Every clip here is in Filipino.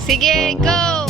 Sige, go!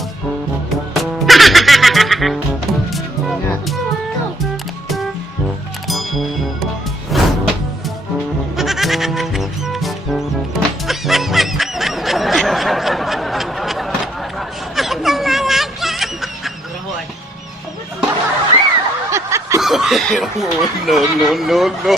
No, no, no, no.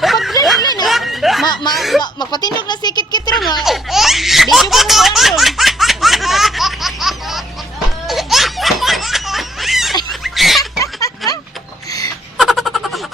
Pagdilin na. Magpatindog na si Kit-Kit rin. Video ko mo doon.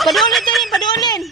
Padulin din, padulin.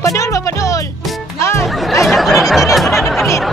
Padul ba, padul? Ay, naku na dito lang. Wala na kalit.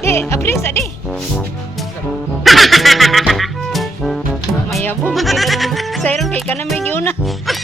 Di, abris, adi. Mayabo, magkita na. Sayron kay ka na may giuna.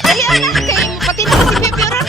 Ay, anak, kay pati na si Pepe ron.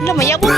Wala, mayabo.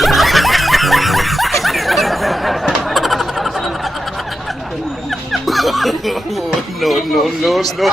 No, no, no, no.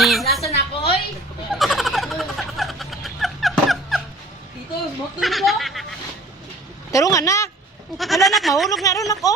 Nasaan ako, oy? Dito, matulog. Tarong anak. Wala anak, mahulog na ron ako.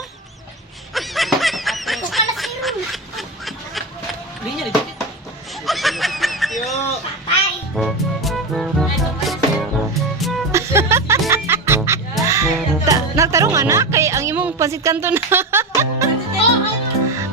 Nagtarong anak, kay ang imong pansit kanto na.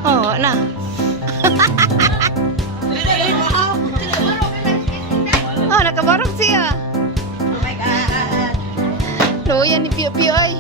Oh, na. Oh, nakabarok siya. Oh my God. Loyan ni Pio Pio ay.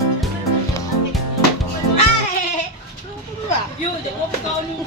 Yo, di ko pagkaon yung...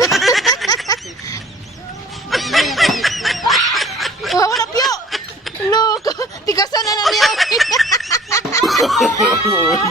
Oh, wala Pio. Look, tigasan na na niya.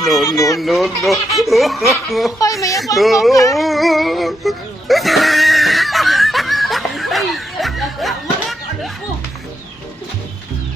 No, no, no, no. Ay, mayabang ko ka.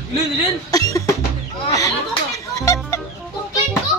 Lin, Lin. Kukin ko.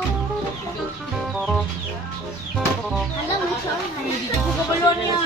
Alam mo siya. Hindi ko kabalon niya.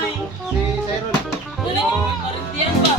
Dali, marintiyan ba?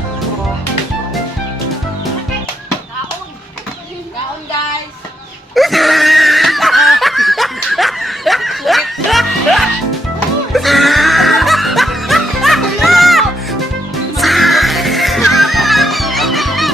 Kaon, guys.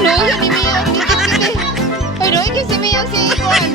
Loyan ni Mia, dikit-dikit. Ay, Loy, kasi Mia si Juan.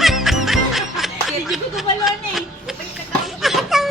Hindi ko kabalon eh.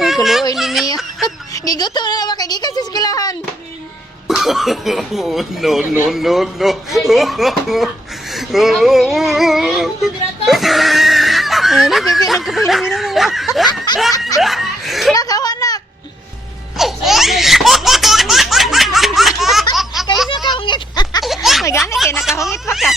Ay, kaluoy ni Mia. Gigutom na naman, kay gikan sa eskwelahan. No, no, no, no. Ano, bebe, nagkapay na mino mo. Nakaw, anak. Kayo sa kahungit. May gani kayo, nakahungit pa ka.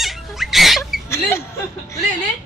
Lin, Lin, Lin.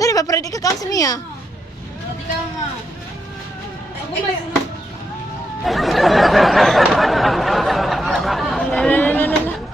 Dali ba, para di ka kaon si Mia? Hindi ka nga. Ako may...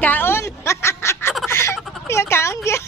Kaon. Mia, kaon dia.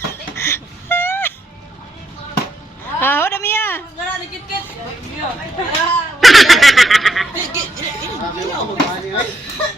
Ah, hoda Mia. Gara, dikit-kit.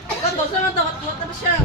Ikaw, dosa na dapat tuwa tapos siya.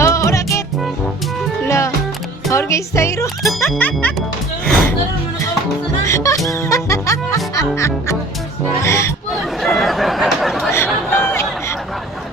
Oh, hoda kit. La, Jorge Sairo. Gara naman ako sana.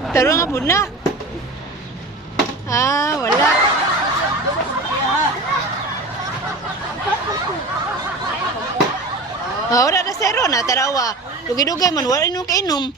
Taro nga po na. Ah, wala. Ah, wala na zero na, tarawa. Dugay-dugay man, wala nung kainom.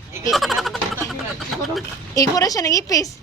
Iko na siya ng ipis.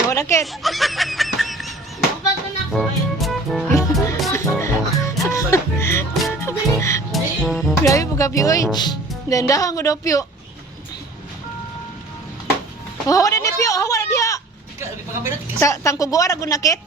Wala kit. Kapag na ko. Grabe po gabi, oy. Dandahan ko daw, Pio. Oh, hawa na ni Pio, hawa na diha. Tangkuguara gunakit.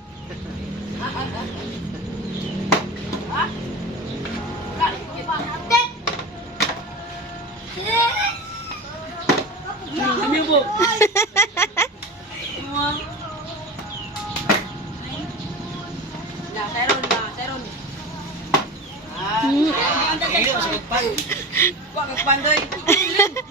Kami po. Tumang. Nah, Tyron. Anda dyan. Wag magpandoy.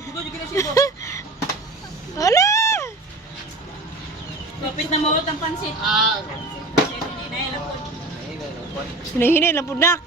Dugo juga na siya po. Wala! Kapit na mawat ang pansit. Hinahinay lang po nak.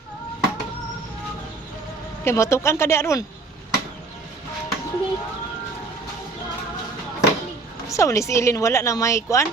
Kaya matukan ka di aron. Sa ni si Ilin wala na may kuan.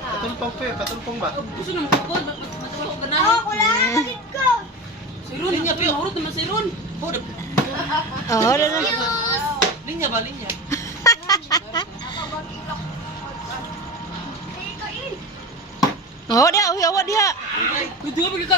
Patulpong po patulpong ba? Gusto na makukod. Matulog ka na. Si Ron. Linya, Pio. Maurot naman si Ron. Oh, wala na. Linya ba? Linya. Oh, dia, awak dia. Kudu apa kita?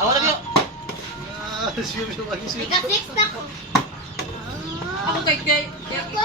Awak na, Pio. Siyo lagi siyo. Ika 6 na ko. Ako kay Ako,